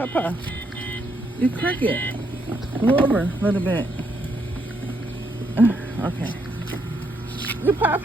Papa, you crooked. Move over a little bit. Okay. You pop.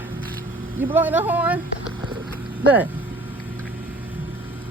You blowing the horn? Look.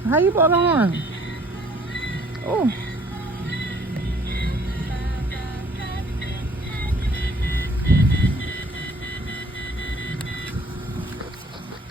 How you blow the horn? Oh.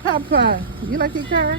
Papa, you like your car?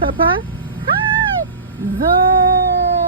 Papa? Hi! Zoom!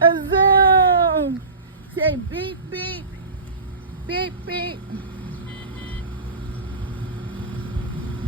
A zoom! Say beep, beep. Beep, beep.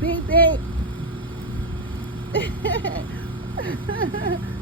Beep, beep.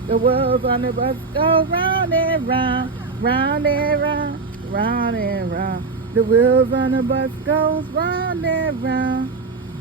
The wheels on the bus go round and round, round and round, round and round. The wheels on the bus goes round and round,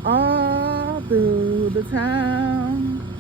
all through the town.